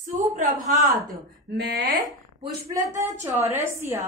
सुप्रभात। मैं Pushpalata Chaurasia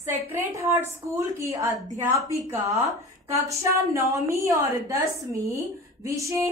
sacred heart school की अध्यापिका कक्षा 9वीं और 10वीं विषय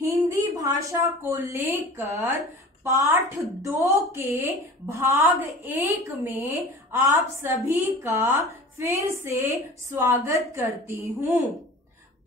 हिंदी भाषा को लेकर पाठ 2 के भाग 1 में आप सभी का फिर से स्वागत करती हूँ।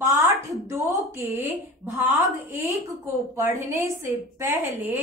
पाठ 2 के भाग 1 को पढ़ने से पहले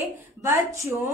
बच्चों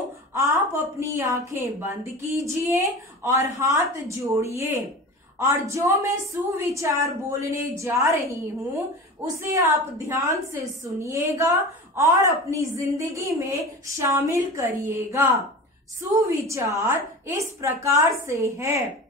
आप अपनी आंखें बंद कीजिए और हाथ जोड़िए और जो मैं सुविचार बोलने जा रही हूँ उसे आप ध्यान से सुनिएगा और अपनी जिंदगी में शामिल करिएगा। सुविचार इस प्रकार से है।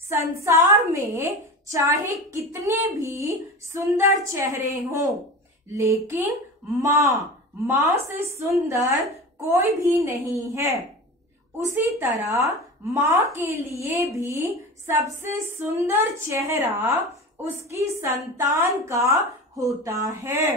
संसार में चाहे कितने भी सुंदर चेहरे हों, लेकिन माँ से सुंदर कोई भी नहीं है। उसी तरह माँ के लिए भी सबसे सुंदर चेहरा उसकी संतान का होता है।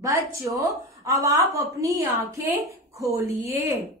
बच्चों, अब आप अपनी आंखें खोलिए।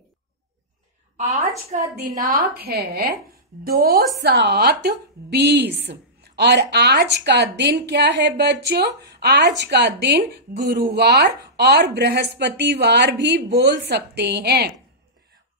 आज का दिनांक है 2/7/20 और आज का दिन क्या है बच्चों? आज का दिन गुरुवार और बृहस्पतिवार भी बोल सकते हैं।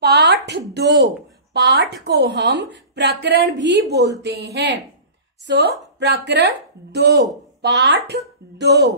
पाठ 2, पाठ को हम प्रकरण भी बोलते हैं। प्रकरण 2, पाठ 2,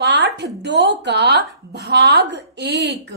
पाठ 2 का भाग 1।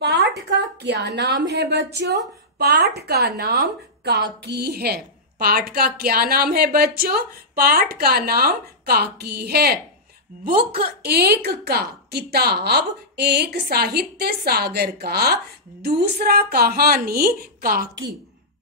पाठ का क्या नाम है बच्चों? पाठ का नाम काकी है। पाठ का क्या नाम है बच्चों? पाठ का नाम काकी है। बुक 1 का किताब एक साहित्य सागर का दूसरा कहानी काकी।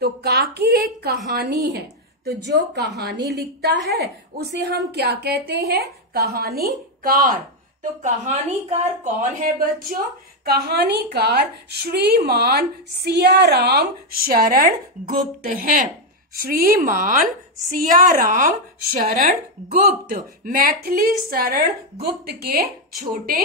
तो काकी एक कहानी है, तो जो कहानी लिखता है उसे हम क्या कहते हैं? कहानीकार। तो कहानीकार कौन है बच्चों? कहानीकार श्रीमान सियाराम शरण गुप्त हैं। श्रीमान सियाराम शरण गुप्त मैथिली शरण गुप्त के छोटे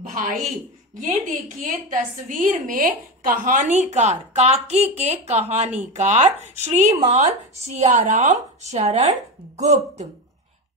भाई। ये देखिए तस्वीर में कहानीकार, काकी के कहानीकार श्रीमान सियाराम शरण गुप्त।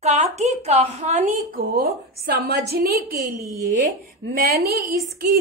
काकी कहानी को समझने के लिए मैंने इसकी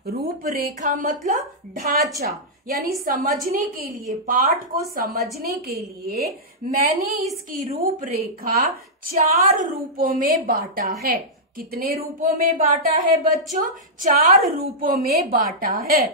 रूपरेखा मतलब ढांचा, यानी समझने के लिए, पाठ को समझने के लिए मैंने इसकी रूपरेखा 4 रूपों में बांटा है। कितने रूपों में बांटा है बच्चों? 4 रूपों में बांटा है।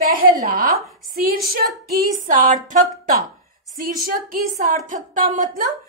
पहला, शीर्षक की सार्थकता। शीर्षक की सार्थकता मतलब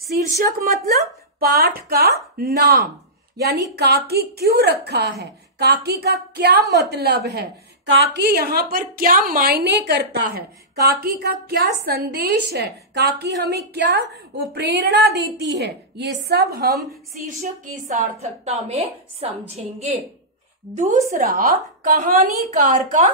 शीर्षक मतलब पाठ का नाम, यानी काकी क्यों रखा है, काकी का क्या मतलब है, काकी यहाँ पर क्या मायने करता है, काकी का क्या संदेश है, काकी हमें क्या प्रेरणा देती है, ये सब हम शीर्षक की सार्थकता में समझेंगे। दूसरा, कहानीकार का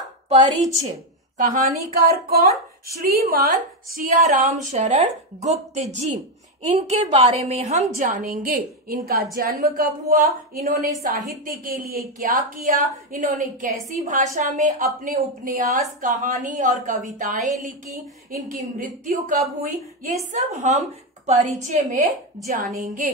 परिचय। कहानीकार कौन? श्रीमान सियाराम शरण गुप्त जी। इनके बारे में हम जानेंगे। इनका जन्म कब हुआ, इन्होंने साहित्य के लिए क्या किया, इन्होंने कैसी भाषा में अपने उपन्यास, कहानी और कविताएं लिखी, इनकी मृत्यु कब हुई, ये सब हम परिचय में जानेंगे।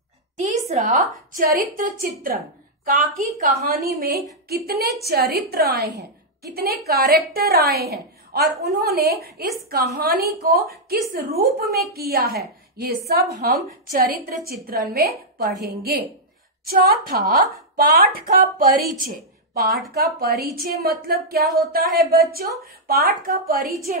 तीसरा, चरित्र चित्रण। काकी कहानी में कितने चरित्र आए हैं, कितने कैरेक्टर आए हैं और उन्होंने इस कहानी को किस रूप में किया है, ये सब हम चरित्र चित्रण में पढ़ेंगे। चौथा, पाठ का परिचय। पाठ का परिचय मतलब क्या होता है बच्चों? पाठ का परिचय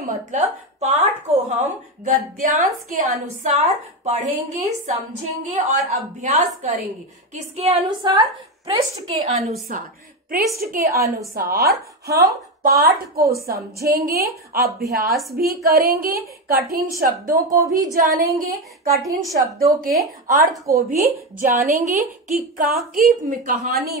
मतलब पाठ को हम गद्यांश के अनुसार पढ़ेंगे, समझेंगे और अभ्यास करेंगे। किसके अनुसार? पृष्ठ के अनुसार। पृष्ठ के अनुसार हम पाठ को समझेंगे, अभ्यास भी करेंगे, कठिन शब्दों को भी जानेंगे, कठिन शब्दों के अर्थ को भी जानेंगे कि काकी कहानी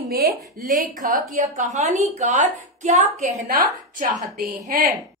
में लेखक या कहानीकार क्या कहना चाहते हैं।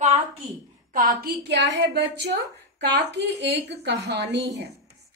काकी क्या है बच्चों? काकी एक कहानी है।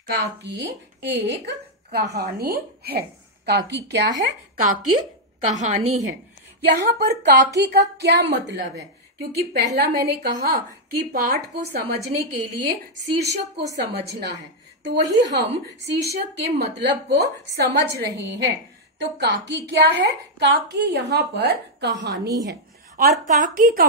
काकी एक कहानी है। काकी क्या है? काकी कहानी है। यहाँ पर काकी का क्या मतलब है? क्योंकि पहला मैंने कहा कि पाठ को समझने के लिए शीर्षक को समझना है, तो वही हम शीर्षक के मतलब को समझ रहे हैं। तो काकी क्या है? काकी यहाँ पर कहानी है। और काकी का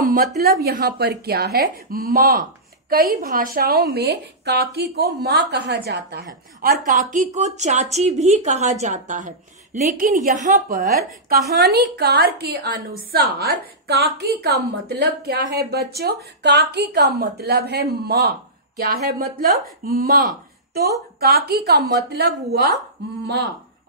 मतलब यहाँ पर क्या है? माँ। कई भाषाओं में काकी को माँ कहा जाता है और काकी को चाची भी कहा जाता है, लेकिन यहाँ पर कहानीकार के अनुसार काकी का मतलब क्या है बच्चों? काकी का मतलब है माँ। क्या है मतलब? माँ। तो काकी का मतलब हुआ माँ,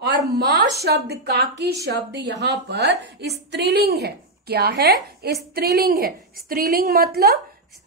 और माँ शब्द, काकी शब्द यहाँ पर स्त्रीलिंग है। क्या है? स्त्रीलिंग है। स्त्रीलिंग मतलब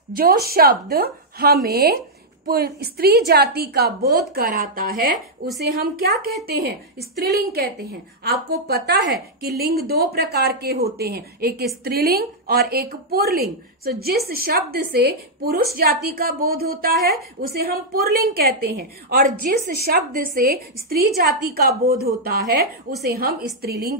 जो शब्द हमें स्त्री जाति का बोध कराता है उसे हम क्या कहते हैं? स्त्रीलिंग कहते हैं। आपको पता है कि लिंग दो प्रकार के होते हैं, एक स्त्रीलिंग और एक पुल्लिंग। सो जिस शब्द से पुरुष जाति का बोध होता है उसे हम पुल्लिंग कहते हैं, और जिस शब्द से स्त्री जाति का बोध होता है उसे हम स्त्रीलिंग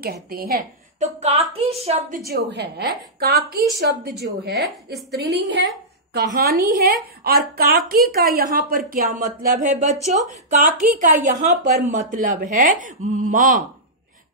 कहते हैं। तो काकी शब्द जो है, काकी शब्द जो है स्त्रीलिंग है, कहानी है। और काकी का यहाँ पर क्या मतलब है बच्चों? काकी का यहाँ पर मतलब है माँ।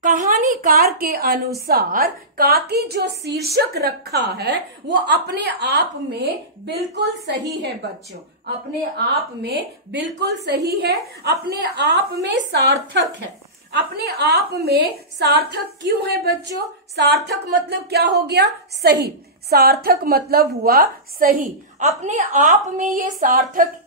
कहानीकार के अनुसार काकी जो शीर्षक रखा है वो अपने आप में बिल्कुल सही है बच्चों, अपने आप में बिल्कुल सही है, अपने आप में सार्थक है। अपने आप में सार्थक क्यों है बच्चों? सार्थक मतलब क्या हो गया? सही। सार्थक मतलब हुआ सही। अपने आप में ये सार्थक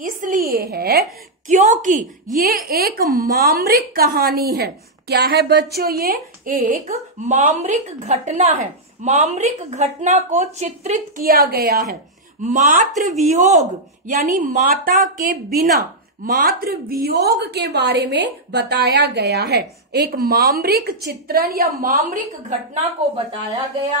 इसलिए है क्योंकि ये एक मामरिक कहानी है। क्या है बच्चों? ये एक मामरिक घटना है। मामरिक घटना को चित्रित किया गया है। मातृ वियोग यानी माता के बिना मातृ वियोग के बारे में बताया गया है। एक मामरिक चित्रण या मामरिक घटना को बताया गया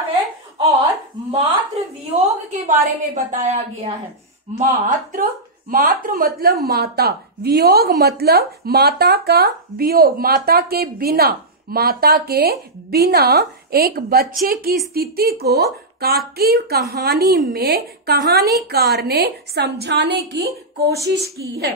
है और मातृ वियोग के बारे में बताया गया है। मातृ मतलब माता, वियोग मतलब माता का वियोग, माता के बिना। माता के बिना एक बच्चे की स्थिति को काकी कहानी में कहानीकार ने समझाने की कोशिश की है।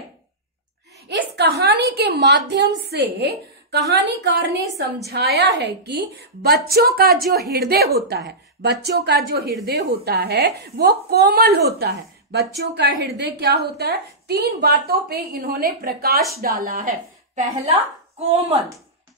इस कहानी के माध्यम से कहानीकार ने समझाया है कि बच्चों का जो हृदय होता है, बच्चों का जो हृदय होता है वो कोमल होता है। बच्चों का हृदय क्या होता है? 3 बातों पे इन्होंने प्रकाश डाला है। पहला कोमल,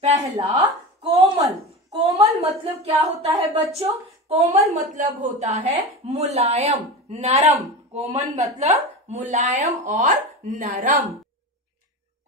पहला कोमल। कोमल मतलब क्या होता है बच्चों? कोमल मतलब होता है मुलायम, नरम। कोमल मतलब मुलायम और नरम।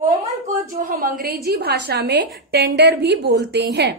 कोमल को जो हम अंग्रेजी भाषा में टेंडर भी बोलते हैं।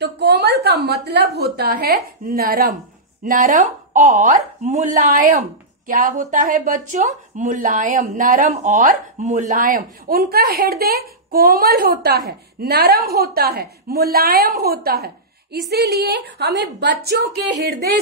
तो कोमल का मतलब होता है नरम, नरम और मुलायम। क्या होता है बच्चों? मुलायम, नरम और मुलायम। उनका हृदय कोमल होता है, नरम होता है, मुलायम होता है। इसीलिए हमें बच्चों के हृदय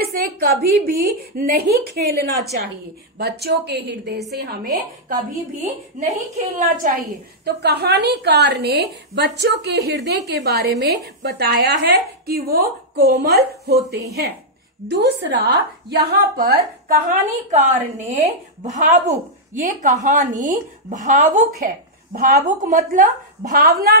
से कभी भी नहीं खेलना चाहिए। बच्चों के हृदय से हमें कभी भी नहीं खेलना चाहिए। तो कहानीकार ने बच्चों के हृदय के बारे में बताया है कि वो कोमल होते हैं। दूसरा, यहाँ पर कहानीकार ने भावुक, ये कहानी भावुक है। भावुक मतलब भावना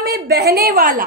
में बहने वाला,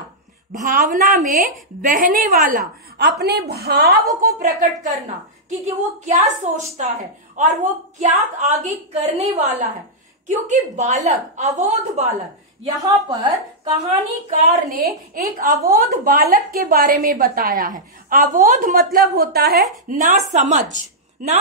भावना में बहने वाला, अपने भाव को प्रकट करना कि वो क्या सोचता है और वो क्या आगे करने वाला है। क्योंकि बालक, अबोध बालक, यहाँ पर कहानीकार ने एक अबोध बालक के बारे में बताया है। अबोध मतलब होता है ना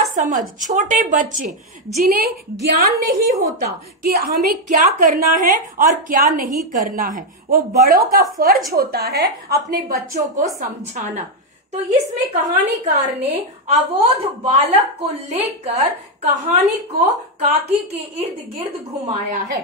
समझ, छोटे बच्चे जिन्हें ज्ञान नहीं होता कि हमें क्या करना है और क्या नहीं करना है। वो बड़ों का फर्ज होता है अपने बच्चों को समझाना। तो इसमें कहानीकार ने अबोध बालक को लेकर कहानी को काकी के इर्द गिर्द घुमाया है।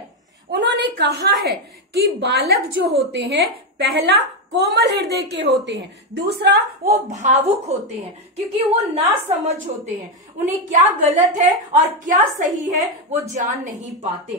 उन्होंने कहा है कि बालक जो होते हैं, पहला कोमल हृदय के होते हैं, दूसरा वो भावुक होते हैं क्योंकि वो ना समझ होते हैं। उन्हें क्या गलत है और क्या सही है वो जान नहीं पाते।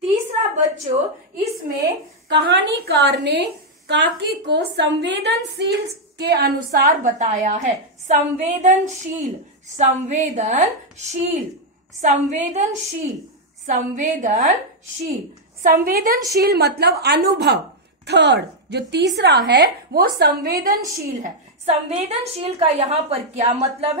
तीसरा बच्चों, इसमें कहानीकार ने काकी को संवेदनशील के अनुसार बताया है। संवेदनशील, संवेदनशील, संवेदनशील, संवेदनशील, संवेदनशील मतलब अनुभव। थर्ड, जो तीसरा है वो संवेदनशील है। संवेदनशील का यहाँ पर क्या मतलब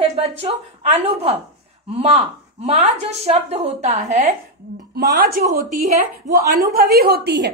है बच्चों? अनुभव। माँ जो शब्द होता है, माँ जो होती है वो अनुभवी होती है।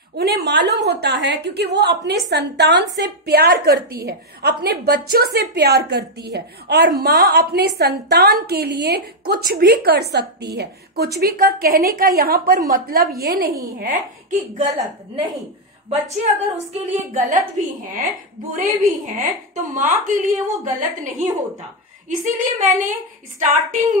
उन्हें मालूम होता है, क्योंकि वो अपने संतान से प्यार करती है, अपने बच्चों से प्यार करती है, और माँ अपने संतान के लिए कुछ भी कर सकती है। कुछ भी का कहने का यहाँ पर मतलब ये नहीं है कि गलत नहीं। बच्चे अगर उसके लिए गलत भी हैं, बुरे भी हैं, तो माँ के लिए वो गलत नहीं होता। इसीलिए मैंने स्टार्टिंग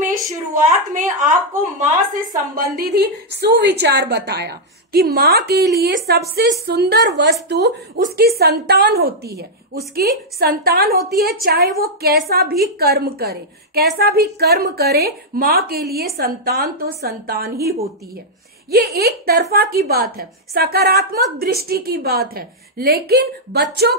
में, शुरुआत में आपको माँ से संबंधित ही सुविचार बताया कि माँ के लिए सबसे सुंदर वस्तु उसकी संतान होती है। उसकी संतान होती है, चाहे वो कैसा भी कर्म करे, कैसा भी कर्म करे, माँ के लिए संतान तो संतान ही होती है। ये एक तरफा की बात है, सकारात्मक दृष्टि की बात है, लेकिन बच्चों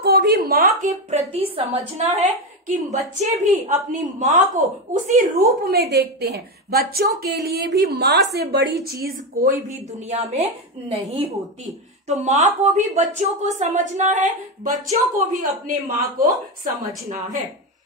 को भी माँ के प्रति समझना है कि बच्चे भी अपनी माँ को उसी रूप में देखते हैं। बच्चों के लिए भी माँ से बड़ी चीज कोई भी दुनिया में नहीं होती। तो माँ को भी बच्चों को समझना है, बच्चों को भी अपने माँ को समझना है।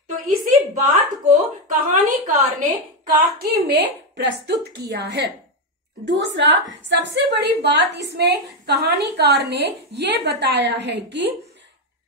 तो इसी बात को कहानीकार ने काकी में प्रस्तुत किया है। दूसरा, सबसे बड़ी बात इसमें कहानीकार ने ये बताया है कि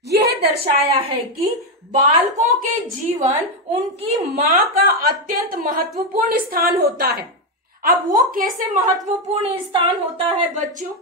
यह दर्शाया है कि बालकों के जीवन उनकी माँ का अत्यंत महत्वपूर्ण स्थान होता है। अब वो कैसे महत्वपूर्ण स्थान होता है बच्चों?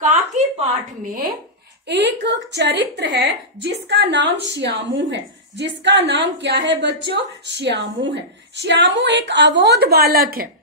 काकी पाठ में एक चरित्र है जिसका नाम श्यामू है। जिसका नाम क्या है बच्चों? श्यामू है। श्यामू एक अबोध बालक है,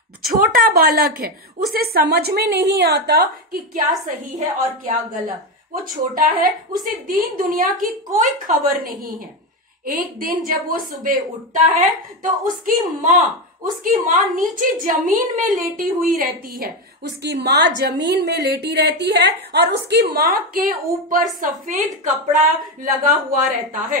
छोटा बालक है। उसे समझ में नहीं आता कि क्या सही है और क्या गलत। वो छोटा है, उसे दीन दुनिया की कोई खबर नहीं है। एक दिन जब वो सुबह उठता है तो उसकी माँ नीचे जमीन में लेटी हुई रहती है। उसकी माँ जमीन में लेटी रहती है और उसकी माँ के ऊपर सफेद कपड़ा लगा हुआ रहता है।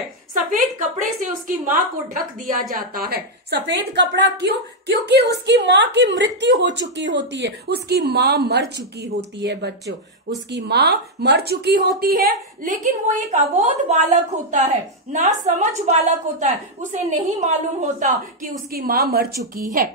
सफेद कपड़े से उसकी माँ को ढक दिया जाता है। सफेद कपड़ा क्यों? क्योंकि उसकी माँ की मृत्यु हो चुकी होती है। उसकी माँ मर चुकी होती है बच्चों, उसकी माँ मर चुकी होती है। लेकिन वो एक अबोध बालक होता है, ना समझ बालक होता है। उसे नहीं मालूम होता कि उसकी माँ मर चुकी है।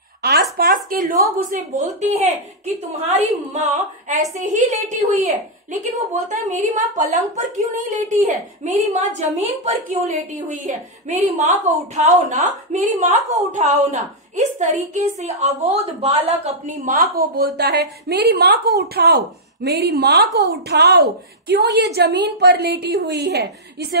आसपास के लोग उसे बोलती हैं कि तुम्हारी माँ ऐसे ही लेटी हुई है, लेकिन वो बोलता है मेरी माँ पलंग पर क्यों नहीं लेटी है, मेरी माँ जमीन पर क्यों लेटी हुई है, मेरी माँ को उठाओ ना, मेरी माँ को उठाओ ना। इस तरीके से अबोध बालक अपनी माँ को बोलता है मेरी माँ को उठाओ, मेरी माँ को उठाओ, क्यों ये जमीन पर लेटी हुई है, इसे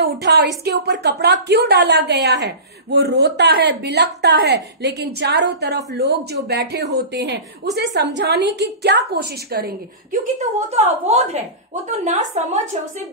उठाओ, इसके ऊपर कपड़ा क्यों डाला गया है। वो रोता है, बिलखता है, लेकिन चारों तरफ लोग जो बैठे होते हैं उसे समझाने की क्या कोशिश करेंगे, क्योंकि तो वो तो अबोध है, वो तो ना समझ है, उसे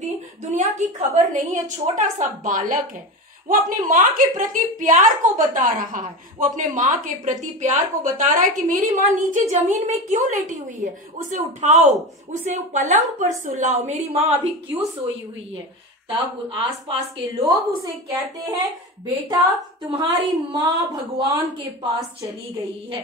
दुनिया की खबर नहीं है, छोटा सा बालक है। वो अपनी माँ के प्रति प्यार को बता रहा है, वो अपने माँ के प्रति प्यार को बता रहा है कि मेरी माँ नीचे जमीन में क्यों लेटी हुई है, उसे उठाओ, उसे पलंग पर सुलाओ, मेरी माँ अभी क्यों सोई हुई है। तब आसपास के लोग उसे कहते हैं बेटा तुम्हारी माँ भगवान के पास चली गई है।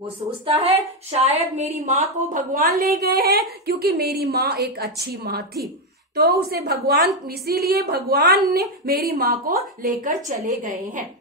वो सोचता है शायद मेरी माँ को भगवान ले गए हैं, क्योंकि मेरी माँ एक अच्छी माँ थी, तो उसे भगवान, इसीलिए भगवान ने मेरी माँ को लेकर चले गए हैं।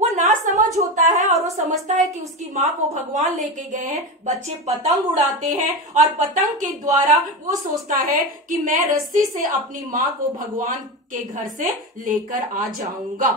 वो ना समझ होता है और वो समझता है कि उसकी माँ को भगवान लेके गए हैं। बच्चे पतंग उड़ाते हैं और पतंग के द्वारा वो सोचता है कि मैं रस्सी से अपनी माँ को भगवान के घर से लेकर आ जाऊंगा।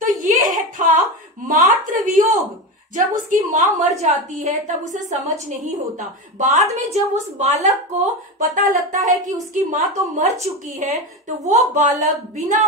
तो ये था मातृ वियोग। जब उसकी माँ मर जाती है तब उसे समझ नहीं होता। बाद में जब उस बालक को पता लगता है कि उसकी माँ तो मर चुकी है, तो वो बालक बिना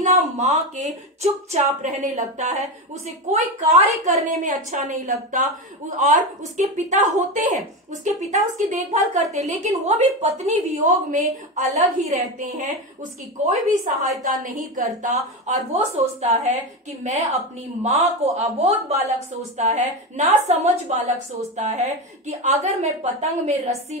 माँ के चुपचाप रहने लगता है। उसे कोई कार्य करने में अच्छा नहीं लगता। और उसके पिता होते हैं, उसके पिता उसकी देखभाल करते हैं, लेकिन वो भी पत्नी वियोग में अलग ही रहते हैं, उसकी कोई भी सहायता नहीं करता। और वो सोचता है कि मैं अपनी माँ को, अबोध बालक सोचता है, ना समझ बालक सोचता है कि अगर मैं पतंग में रस्सी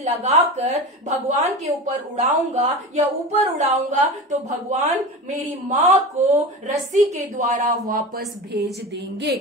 लगाकर भगवान के ऊपर उड़ाऊंगा या ऊपर उड़ाऊंगा तो भगवान मेरी माँ को रस्सी के द्वारा वापस भेज देंगे।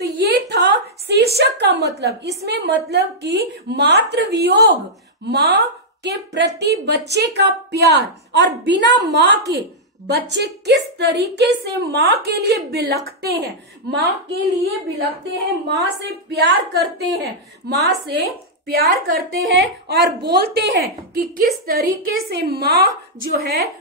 तो ये था शीर्षक का मतलब। इसमें मतलब कि मातृ वियोग, माँ के प्रति बच्चे का प्यार, और बिना माँ के बच्चे किस तरीके से माँ के लिए बिलखते हैं, माँ के लिए बिलखते हैं, माँ से प्यार करते हैं, माँ से प्यार करते हैं और बोलते हैं कि किस तरीके से माँ जो है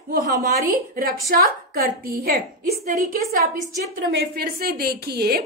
वो हमारी रक्षा करती है। इस तरीके से आप इस चित्र में फिर से देखिए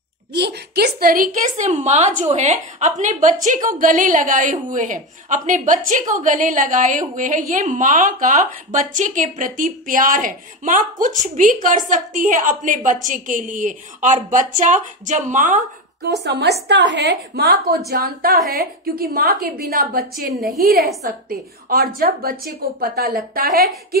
कि किस तरीके से माँ जो है अपने बच्चे को गले लगाए हुए है, अपने बच्चे को गले लगाए हुए है। ये माँ का बच्चे के प्रति प्यार है। माँ कुछ भी कर सकती है अपने बच्चे के लिए, और बच्चा जब माँ को समझता है, माँ को जानता है, क्योंकि माँ के बिना बच्चे नहीं रह सकते। और जब बच्चे को पता लगता है कि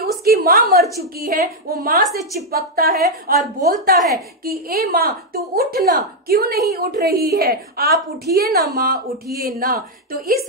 उसकी माँ मर चुकी है, वो माँ से चिपकता है और बोलता है कि ए माँ तू उठ ना, क्यों नहीं उठ रही है, आप उठिए ना माँ, उठिए ना। तो इस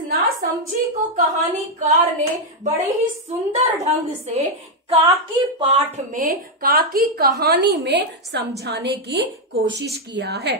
नासमझी को कहानीकार ने बड़े ही सुंदर ढंग से काकी पाठ में, काकी कहानी में समझाने की कोशिश किया है।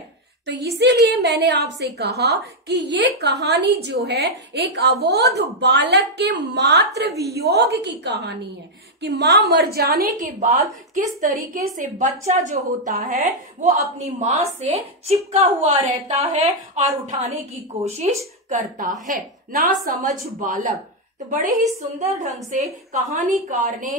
तो इसीलिए मैंने आपसे कहा कि ये कहानी जो है एक अबोध बालक के मातृ वियोग की कहानी है, कि माँ मर जाने के बाद किस तरीके से बच्चा जो होता है वो अपनी माँ से चिपका हुआ रहता है और उठाने की कोशिश करता है। ना समझ बालक। तो बड़े ही सुंदर ढंग से कहानीकार ने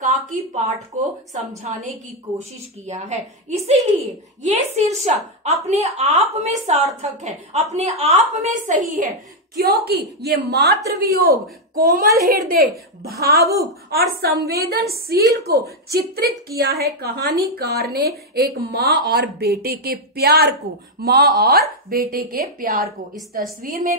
काकी पाठ को समझाने की कोशिश किया है। इसीलिए ये शीर्षक अपने आप में सार्थक है, अपने आप में सही है, क्योंकि ये मातृ वियोग कोमल हृदय, भावुक और संवेदनशील को चित्रित किया है कहानीकार ने, एक माँ और बेटे के प्यार को, माँ और बेटे के प्यार को। इस तस्वीर में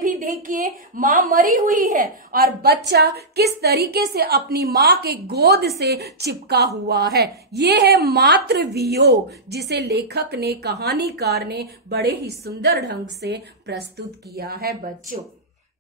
भी देखिए माँ मरी हुई है और बच्चा किस तरीके से अपनी माँ के गोद से चिपका हुआ है। ये है मातृ वियोग, जिसे लेखक ने, कहानीकार ने बड़े ही सुंदर ढंग से प्रस्तुत किया है बच्चों।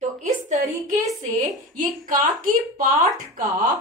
तो इस तरीके से ये काकी पाठ का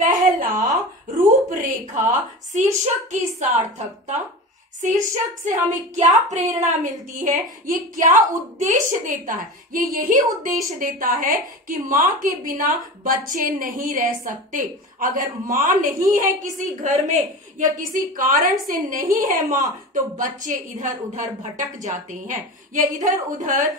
पहला रूपरेखा, शीर्षक की सार्थकता, शीर्षक से हमें क्या प्रेरणा मिलती है, ये क्या उद्देश्य देता है, ये यही उद्देश्य देता है कि माँ के बिना बच्चे नहीं रह सकते। अगर माँ नहीं है किसी घर में या किसी कारण से नहीं है माँ, तो बच्चे इधर उधर भटक जाते हैं या इधर उधर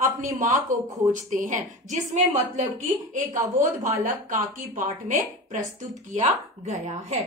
अपनी माँ को खोजते हैं, जिसमें मतलब कि एक अबोध बालक काकी पाठ में प्रस्तुत किया गया है।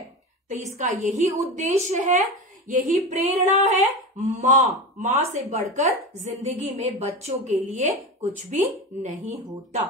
तो इसका यही उद्देश्य है, यही प्रेरणा है। माँ से बढ़कर जिंदगी में बच्चों के लिए कुछ भी नहीं होता।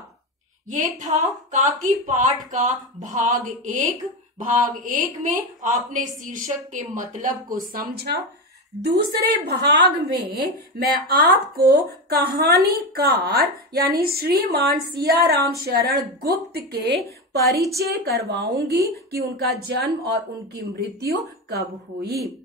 ये था काकी पाठ का भाग 1। भाग 1 में आपने शीर्षक के मतलब को समझा। दूसरे भाग में मैं आपको कहानीकार यानी श्रीमान सियाराम शरण गुप्त के परिचय करवाऊंगी कि उनका जन्म और उनकी मृत्यु कब हुई।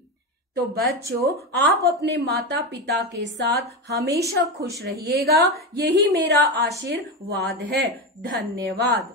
तो बच्चों, आप अपने माता पिता के साथ हमेशा खुश रहिएगा, यही मेरा आशीर्वाद है। धन्यवाद।